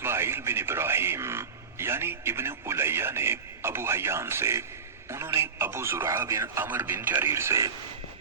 اسماعیل بن ابراہیم یعنی ابن الیہ نے ابو حیان سے، انہوں نے ابو زرعہ بن عمر بن جریر سے،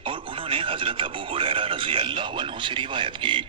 اور انہوں نے حضرت ابو ہریرہ رضی اللہ عنہ سے روایت کی،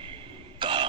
کہا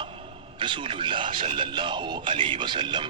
رسول اللہ صلی اللہ علیہ وسلم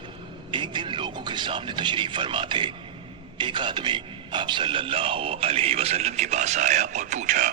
ایک دن لوگوں کے سامنے تشریف فرما تھے۔ ایک آدمی آپ صلی اللہ علیہ وسلم کے پاس آیا اور پوچھا،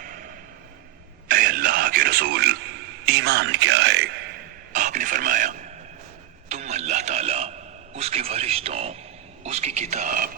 اے اللہ کے رسول، ایمان کیا ہے؟ آپ نے فرمایا، تم اللہ تعالیٰ، اس کے فرشتوں، اس کی کتاب،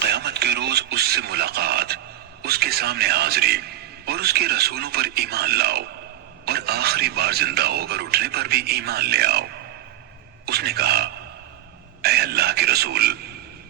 قیامت کے روز اس سے ملاقات، اس کے سامنے حاضری اور اس کے رسولوں پر ایمان لاؤ، اور آخری بار زندہ ہو کر اٹھنے پر بھی ایمان لے آؤ۔ اس نے کہا، اے اللہ کے رسول،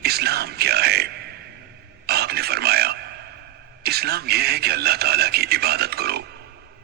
اسلام کیا ہے؟ آپ نے فرمایا، اسلام یہ ہے کہ اللہ تعالیٰ کی عبادت کرو،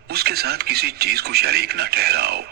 اس کے ساتھ کسی چیز کو شریک نہ ٹھہراؤ،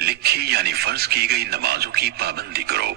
لکھی یعنی فرض کی گئی نمازوں کی پابندی کرو،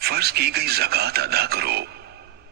فرض کی گئی زکوٰۃ ادا کرو،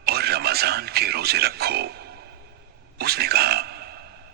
اور رمضان کے روزے رکھو۔ اس نے کہا،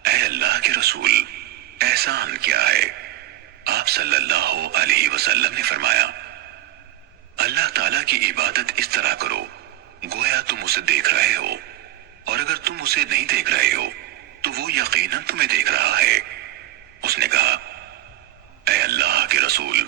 اے اللہ کے رسول، احسان کیا ہے؟ آپ صلی اللہ علیہ وسلم نے فرمایا، اللہ تعالیٰ کی عبادت اس طرح کرو گویا تم اسے دیکھ رہے ہو، اور اگر تم اسے نہیں دیکھ رہے ہو تو وہ یقیناً تمہیں دیکھ رہا ہے۔ اس نے کہا، اے اللہ کے رسول،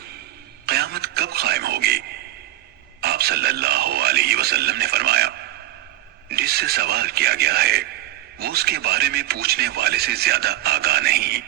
قیامت کب قائم ہوگی؟ آپ صلی اللہ علیہ وسلم نے فرمایا، جس سے سوال کیا گیا ہے وہ اس کے بارے میں پوچھنے والے سے زیادہ آگاہ نہیں،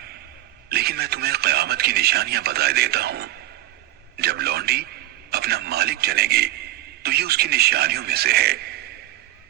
لیکن میں تمہیں قیامت کی نشانیاں بتا دیتا ہوں۔ جب لونڈی اپنا مالک جنے گی تو یہ اس کی نشانیوں میں سے ہے،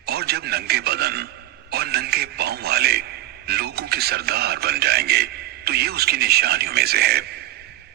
اور جب ننگے بدن اور ننگے پاؤں والے لوگوں کے سردار بن جائیں گے تو یہ اس کی نشانیوں میں سے ہے،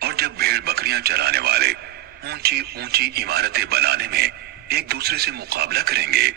اور جب بھیڑ بکریاں چرانے والے اونچی اونچی عمارتیں بنانے میں ایک دوسرے سے مقابلہ کریں گے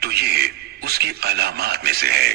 تو یہ اس کی علامات میں سے ہے۔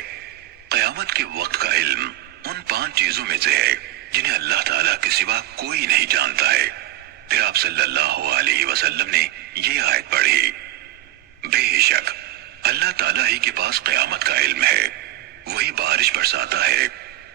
قیامت کے وقت کا علم ان 5 چیزوں میں سے ہے جنہیں اللہ تعالیٰ کے سوا کوئی نہیں جانتا ہے۔ پھر آپ صلی اللہ علیہ وسلم نے یہ آیت پڑھی، بے شک اللہ تعالیٰ ہی کے پاس قیامت کا علم ہے، وہی بارش برساتا ہے،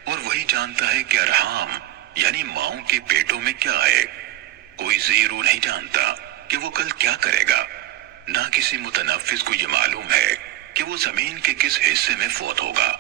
اور وہی جانتا ہے کہ ارحام یعنی ماؤں کے پیٹوں میں کیا ہے۔ کوئی زیرو نہیں جانتا کہ وہ کل کیا کرے گا، نہ کسی متنفس کو یہ معلوم ہے کہ وہ زمین کے کس حصے میں فوت ہوگا۔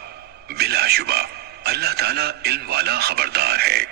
بلا شبہ اللہ تعالیٰ علم والا خبردار ہے۔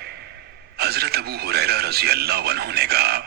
حضرت ابو ہریرہ رضی اللہ عنہ نے کہا،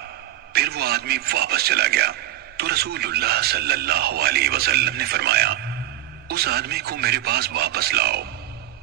پھر وہ آدمی واپس چلا گیا تو رسول اللہ صلی اللہ علیہ وسلم نے فرمایا، اس آدمی کو میرے پاس واپس لاؤ۔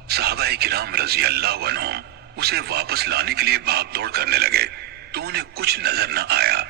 صحابہ کرام رضی اللہ عنہم اسے واپس لانے کے لیے بھاگ دوڑ کرنے لگے تو انہیں کچھ نظر نہ آیا۔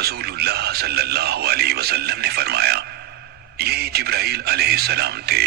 رسول اللہ صلی اللہ علیہ وسلم نے فرمایا، یہی جبرائیل علیہ السلام تھے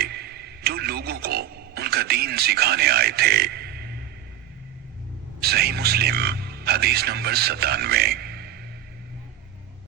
جو لوگوں کو ان کا دین سکھانے آئے تھے۔ صحیح مسلم حدیث نمبر 97۔